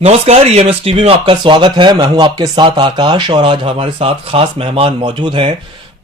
नमस्कार, EMS TV में आपका स्वागत है। मैं हूं आपके साथ आकाश और आज हमारे साथ खास मेहमान मौजूद हैं।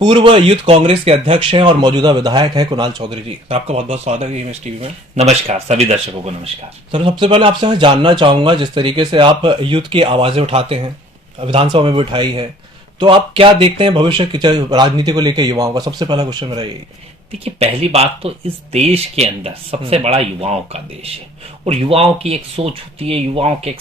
पूर्व यूथ कांग्रेस के अध्यक्ष हैं और मौजूदा विधायक हैं कुणाल चौधरी जी। तो आपका बहुत बहुत स्वागत है ईएमएस टीवी में। नमस्कार सभी दर्शकों को नमस्कार। सर, सबसे पहले आपसे मैं जानना चाहूंगा, जिस तरीके से आप यूथ की आवाजें उठाते हैं, विधानसभा में भी उठाई है, तो आप क्या देखते हैं भविष्य की राजनीति को लेकर युवाओं का? सबसे पहला क्वेश्चन मेरा यही। देखिए, पहली बात तो इस देश के अंदर सबसे बड़ा युवाओं का देश है और युवाओं की एक सोच होती है, युवाओं के एक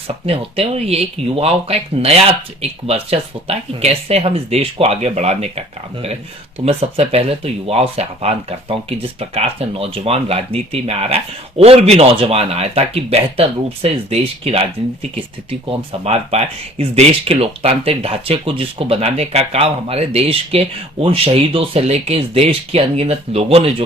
सपने होते हैं और ये एक युवाओं का एक नया एक वर्चस्व होता है कि कैसे हम इस देश को आगे बढ़ाने का काम करें। तो मैं सबसे पहले तो युवाओं से आह्वान करता हूं कि जिस प्रकार से नौजवान राजनीति में आ रहा है और भी नौजवान आए, ताकि बेहतर रूप से इस देश की राजनीतिक स्थिति को हम संभाल पाए। इस देश के लोकतांत्रिक ढांचे को जिसको बनाने का काम हमारे देश के उन शहीदों से लेकर इस देश की अनगिनत लोगों ने जो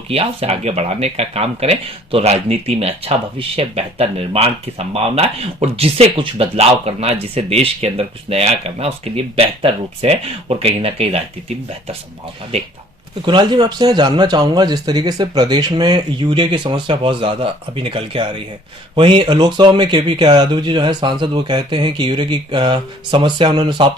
किया उसे आगे बढ़ाने का काम करें, तो राजनीति में अच्छा भविष्य, बेहतर निर्माण की संभावना है। और जिसे कुछ बदलाव करना है, जिसे देश के अंदर कुछ नया करना है, उसके लिए बेहतर रूप से और कहीं ना कहीं राजनीति में बेहतर संभावना देखता हूं। तो कुणाल जी, मैं आपसे जानना चाहूंगा, जिस तरीके से प्रदेश में यूरिया की समस्या बहुत ज्यादा अभी निकल के आ रही है, वहीं लोकसभा में केपी यादव जी जो है सांसद, वो कहते हैं कि यूरिया की समस्या उन्होंने साफ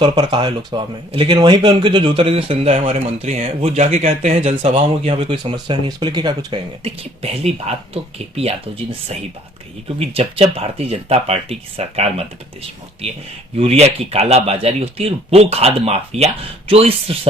तौर पर कहा है लोकसभा में, लेकिन वहीं पे उनके जो ज्योतिरादित्य सिंधिया है, हमारे मंत्री हैं, वो जाके कहते हैं जनसभाओं में कि यहाँ पे कोई समस्या नहीं। इसको लेकर क्या कुछ कहेंगे? देखिए, पहली बात तो केपी यादव जी ने सही बात कही, क्योंकि जब जब भारतीय जनता पार्टी की सरकार मध्य प्रदेश में होती है, यूरिया की कालाबाजारी होती है और वो खाद माफिया जो इस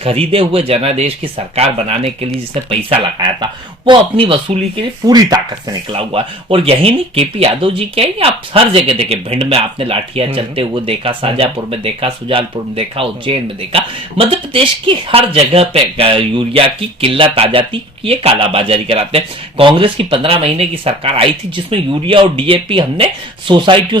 खरीदे हुए जनादेश की सरकार बनाने के लिए जिसने पैसा लगाया था, वो अपनी वसूली के लिए पूरी ताकत से निकला हुआ है। और यही नहीं, केपी यादव जी क्या है, आप हर जगह देखे, भिंड में आपने लाठियां चलते हुए देखा, शाजापुर में देखा, सुजालपुर में देखा, उज्जैन में देखा, मध्य प्रदेश की हर जगह पे यूरिया की किल्लत आ जाती, ये कालाबाजारी कराते हैं। कांग्रेस की 15 महीने की सरकार आई थी जिसमें यूरिया और डीएपी हमने सोसाइटियों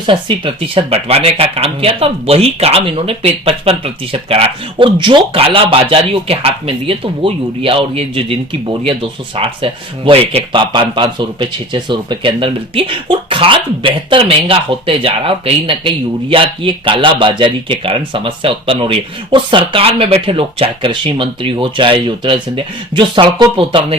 से 80% बंटवाने का काम किया था, और वही काम इन्होंने 55% करा। और जो कालाबाजारियों के हाथ में दिए, तो वो यूरिया और ये जो जिनकी बोरिया 260 से वो एक 500 रुपए 600 रुपए के अंदर मिलती है, और खाद बेहतर महंगा होते जा रहा है। और कहीं ना कहीं यूरिया की एक कालाबाजारी के कारण समस्या उत्पन्न हो रही है। और सरकार में बैठे लोग, चाहे कृषि मंत्री हो, चाहे ज्योतिरादित्य सिंधिया, जो सड़कों पर उतरने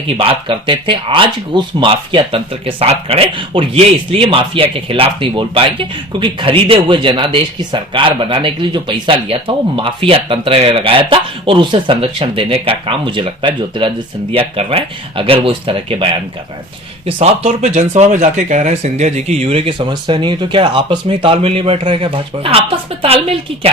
की बात करते थे, आज उस माफिया तंत्र के साथ खड़े। और ये इसलिए माफिया के खिलाफ नहीं बोल पाएंगे क्योंकि खरीदे हुए जनादेश की सरकार बनाने के लिए जो पैसा लिया था, वो माफिया तंत्र ने लगाया था, और उसे संरक्षण देने का काम मुझे लगता है ज्योतिरादित्य सिंधिया कर रहे हैं, अगर वो इस तरह के बयान कर रहे हैं। ये साफ तौर पे जनसभा में जाके कह रहे हैं सिंधिया जी की यूरिया की समस्या नहीं है, तो क्या आपस में ही तालमेल नहीं बैठ रहा है क्या भाजपा? आपस में तालमेल की क्या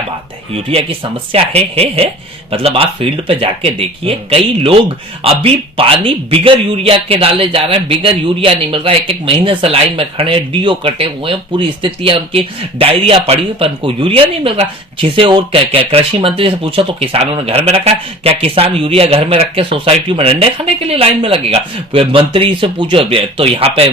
बात है? यूरिया की समस्या है। मतलब आप फील्ड पे जाके देखिए, कई लोग अभी पानी बिगर यूरिया के डाले जा रहे हैं, बिगर यूरिया नहीं मिल रहा है, एक महीने से लाइन में खड़े हैं, डीओ कटे हुए हैं, पूरी स्थिति है उनकी, डायरिया पड़ी हुई, पर उनको यूरिया नहीं मिल रहा। जिसे और क्या कृषि मंत्री से पूछा तो किसानों ने घर में रखा है, क्या किसान यूरिया घर में रख के सोसाइटी में डंडे खाने के लिए लाइन में लगेगा? मंत्री से पूछो तो यहाँ पे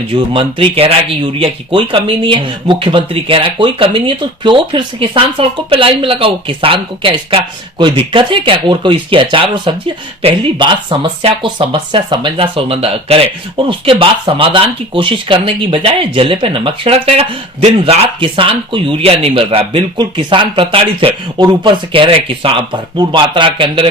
जो मंत्री कह रहा है कि यूरिया की कोई कमी नहीं है, मुख्यमंत्री कह रहा है कोई कमी नहीं है, तो क्यों फिर से किसान सड़कों पे लाइन में लगा? वो किसान को क्या इसका कोई दिक्कत है क्या? और कोई इसकी अचार और सब्जी? पहली बात, समस्या को समस्या समझना करे और उसके बाद समाधान की कोशिश करने की बजाय जले पे नमक छिड़क देगा। दिन रात किसान को यूरिया नहीं मिल रहा, बिल्कुल किसान प्रताड़ित है, और ऊपर से कह रहे हैं किसान भरपूर मात्रा के अंदर है,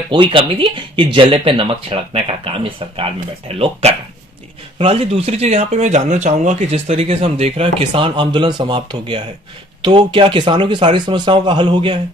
कोई कमी नहीं है। ये जले पे नमक छिड़कने का काम इस सरकार में बैठे लोग कर रहे हैं। कुणाल जी, दूसरी चीज यहाँ पे मैं जानना चाहूंगा कि जिस तरीके से हम देख रहे हैं किसान आंदोलन समाप्त हो गया है, तो क्या किसानों की सारी समस्याओं का हल हो गया है?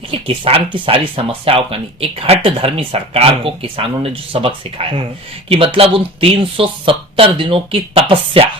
देखिए, किसान की सारी समस्याओं का नहीं, एक हट धर्मी सरकार को किसानों ने जो सबक सिखाया कि मतलब उन 370 दिनों की तपस्या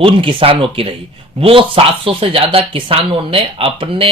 उन किसानों की रही, वो 700 से ज्यादा किसानों ने अपने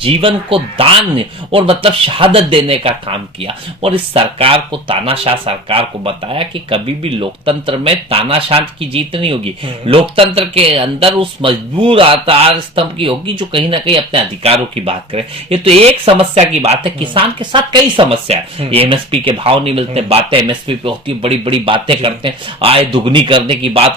जीवन को दान और मतलब शहादत देने का काम किया। और इस सरकार को, तानाशाह सरकार को बताया कि कभी भी लोकतंत्र में तानाशाह की जीत नहीं होगी, लोकतंत्र के अंदर उस मजबूर आधार स्तंभ की होगी जो कहीं ना कहीं अपने अधिकारों की बात करे। ये तो एक समस्या की बात है, किसान के साथ कई समस्या है। एमएसपी के भाव नहीं मिलते, बातें एमएसपी पे होती है, बड़ी बड़ी बातें करते हैं, आय दुगनी करने की बात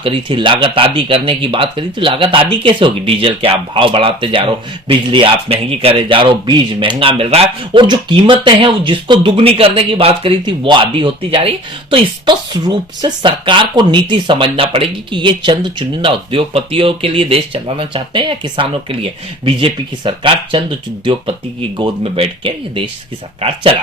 करी थी, लागत आदि करने की बात करी थी। लागत आदि कैसे होगी? डीजल के आप भाव बढ़ाते जा रहे हो, बिजली आप महंगी करे जा रहे हो, बीज महंगा मिल रहा है, और जो कीमतें हैं वो जिसको दुगनी करने की बात करी थी वो आदि होती जा रही है। तो स्पष्ट रूप से सरकार को नीति समझना पड़ेगी कि ये चंद चुनिंदा उद्योगपतियों के लिए देश चलाना चाहते हैं या किसानों के लिए। बीजेपी की सरकार चंद उद्योगपति की गोद में बैठ के ये देश की सरकार चला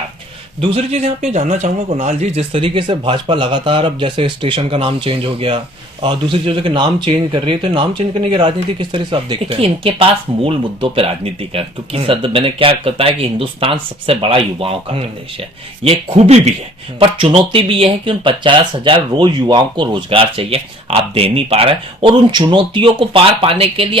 रही है। दूसरी चीज यहाँ पे जानना चाहूंगा कुणाल जी, जिस तरीके से भाजपा लगातार अब जैसे स्टेशन का नाम चेंज हो गया और दूसरी चीजों के नाम चेंज कर रही है, तो नाम चेंज करने की राजनीति किस तरह से आप देखते देखिए हैं? इनके पास मूल मुद्दों पर राजनीति कर, क्योंकि मैंने क्या कहता है कि हिंदुस्तान सबसे बड़ा युवाओं का प्रदेश है, ये खूबी भी है, पर चुनौती भी यह है कि उन 50,000 रोज युवाओं को रोजगार चाहिए, आप दे नहीं पा रहे, और उन चुनौतियों को पार पाने के लिए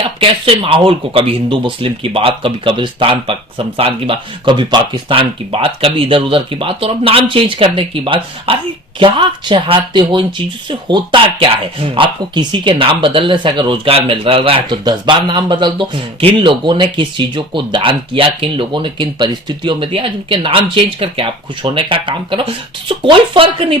आप कैसे माहौल को, कभी हिंदू मुस्लिम की बात, कभी कब्रिस्तान शमशान की बात, कभी पाकिस्तान की बात, कभी इधर उधर की बात, और अब नाम चेंज करने की बात। अरे क्या चाहते हो, इन चीजों से होता क्या है? आपको किसी के नाम बदलने से अगर रोजगार मिल रहा है तो 10 बार नाम बदल दो। किन लोगों ने किस चीजों को दान किया, किन लोगों ने किन परिस्थितियों में दिया, जिनके नाम चेंज करके आप खुश होने का काम करो, तो कोई फर्क नहीं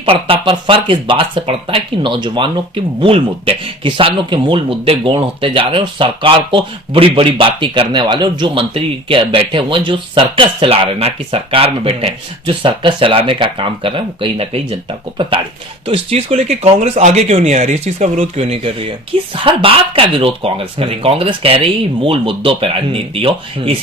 पड़ता। पर फर्क इस बात से पड़ता है कि नौजवानों के मूल मुद्दे, किसानों के मूल मुद्दे गौण होते जा रहे हैं, और सरकार को बड़ी बड़ी बातें करने वाले, और जो मंत्री के बैठे हुए हैं, जो सर्कस चला रहे हैं, ना कि सरकार में बैठे हैं, जो सर्कस चलाने का काम कर रहे हैं, वो कहीं ना कहीं जनता को प्रताड़ित। तो इस चीज को लेकर कांग्रेस आगे क्यों नहीं आ रही, इस चीज का विरोध क्यों नहीं कर रही है? किस हर बात का विरोध कांग्रेस कर रही? कांग्रेस कह रही मूल मुद्दों पर राजनीति हो, इस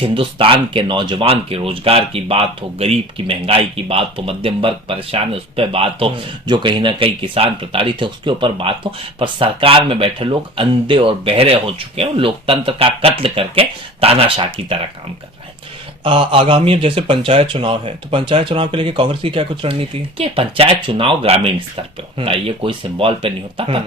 हिंदुस्तान के नौजवान के रोजगार की बात हो, गरीब की महंगाई की बात हो, मध्यम वर्ग परेशान है उस पर बात हो, जो कहीं ना कहीं किसान प्रताड़ित है उसके ऊपर बात हो। पर सरकार में बैठे लोग अंधे और बहरे हो चुके हैं, लोकतंत्र का कत्ल करके तानाशाह की तरह काम कर रहे हैं। आगामी अब जैसे पंचायत चुनाव है, तो पंचायत चुनाव के लेके कांग्रेस की क्या कुछ रणनीति है? कि पंचायत चुनाव ग्रामीण स्तर पे होता है, ये कोई सिंबल पे नहीं होता, पर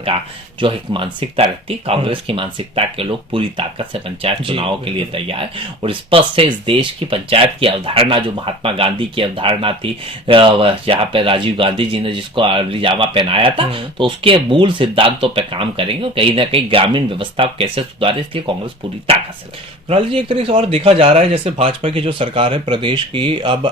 का जो एक मानसिकता रहती है, कांग्रेस की मानसिकता के लोग पूरी ताकत से पंचायत चुनाव के लिए तैयार है, और स्पष्ट से इस देश की पंचायत की अवधारणा जो महात्मा गांधी की अवधारणा थी, जहां पे राजीव गांधी जी ने जिसको अमलीजामा पहनाया था, तो उसके मूल सिद्धांतों पर काम करेंगे, और कहीं ना कहीं ग्रामीण व्यवस्था को कैसे सुधारे, इसलिए कांग्रेस पूरी ताकत से लगे। कुणाल जी, एक तरीके से और देखा जा रहा है जैसे भाजपा की जो सरकार है प्रदेश की, अब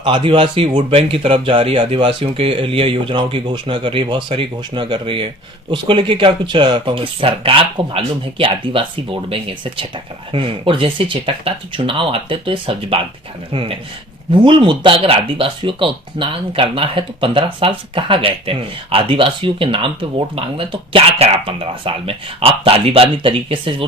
आदिवासी वोट बैंक की तरफ जा रही है, आदिवासियों के लिए योजनाओं की घोषणा कर रही है, बहुत सारी घोषणा कर रही है, उसको लेके क्या कुछ कांग्रेस सरकार को मालूम है कि आदिवासी वोट बैंक ऐसे छिटक रहा है, और जैसे छिटकता तो चुनाव आते तो ये सब्जबाग दिखाने लगते हैं। मूल मुद्दा अगर आदिवासियों का उत्थान करना है तो 15 साल से कहाँ गए थे? आदिवासियों के नाम पे वोट मांगना है तो क्या करा 15 साल में? आप तालिबानी तरीके से वो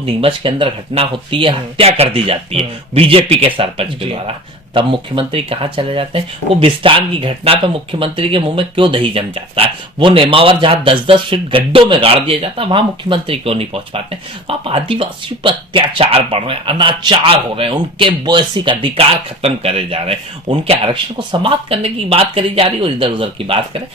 नीमच के अंदर घटना होती है, हत्या कर दी जाती है बीजेपी के सरपंच के द्वारा, तब मुख्यमंत्री कहाँ चले जाते हैं? वो बिस्टान की घटना पे मुख्यमंत्री के मुंह में क्यों दही जम जाता है? वो नेमावर जहां 10-10 फीट गड्ढों में गाड़ दिया जाता है, वहां मुख्यमंत्री क्यों नहीं पहुंच पाते? आप आदिवासियों पर अत्याचार बढ़ रहे हैं, अनाचार हो रहे हैं, उनके बेसिक अधिकार खत्म करे जा रहे हैं, उनके आरक्षण को समाप्त करने की बात करी जा रही है, और इधर उधर की बात करें।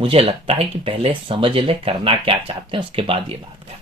मुझे लगता है कि पहले समझ ले करना क्या चाहते हैं, उसके बाद ये बात करें।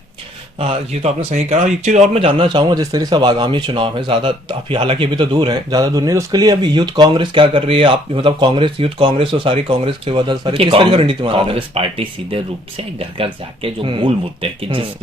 ये तो आपने सही कहा। एक चीज और मैं जानना चाहूंगा, जिस तरह से अब आगामी चुनाव है, ज्यादा अभी हालांकि अभी तो दूर है, ज्यादा दूर नहीं, तो उसके लिए अभी यूथ कांग्रेस क्या कर रही है? आप मतलब कांग्रेस, यूथ कांग्रेस और सारी कांग्रेस के बाद सारी किस तरह की रणनीति बना रहे हैं? कांग्रेस पार्टी सीधे रूप से घर घर जाके जो मूल मुद्दे कि जिस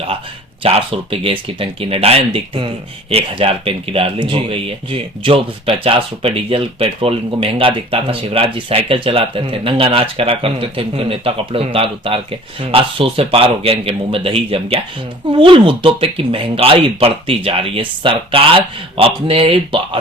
400 रुपए गैस की टंकी नडायन दिखती थी, 1,000 रुपए इनकी डार्लिंग हो गई है। जो 50 रुपए डीजल पेट्रोल इनको महंगा दिखता था, शिवराज जी साइकिल चलाते थे, नंगा नाच करा करते थे, इनके नेता कपड़े उतार उतार के, आज 100 से पार हो गया, इनके मुंह में दही जम गया। तो मूल मुद्दों पे कि महंगाई बढ़ती जा रही है, सरकार अपने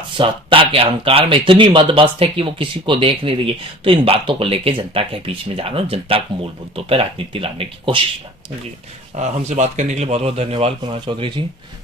सत्ता के अहंकार में इतनी मदमस्त है कि वो किसी को देख नहीं रही है। तो इन बातों को लेकर जनता के बीच में जाना, जनता को मूल मुद्दों पर राजनीति लाने की कोशिश में। जी, हमसे बात करने के लिए बहुत बहुत धन्यवाद कुणाल चौधरी जी।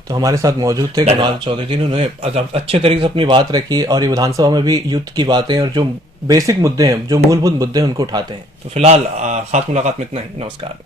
तो हमारे साथ मौजूद थे कुणाल चौधरी जी, उन्होंने अच्छे तरीके से अपनी बात रखी, और ये विधानसभा में भी युद्ध की बातें और जो बेसिक मुद्दे हैं, जो मूलभूत मुद्दे हैं, उनको उठाते हैं। तो फिलहाल खास मुलाकात में इतना ही। नमस्कार।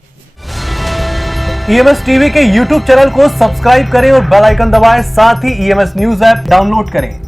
ईएमएस टीवी के यूट्यूब चैनल को सब्सक्राइब करें और बेल आइकन दबाएं, साथ ही ईएमएस न्यूज ऐप डाउनलोड करें।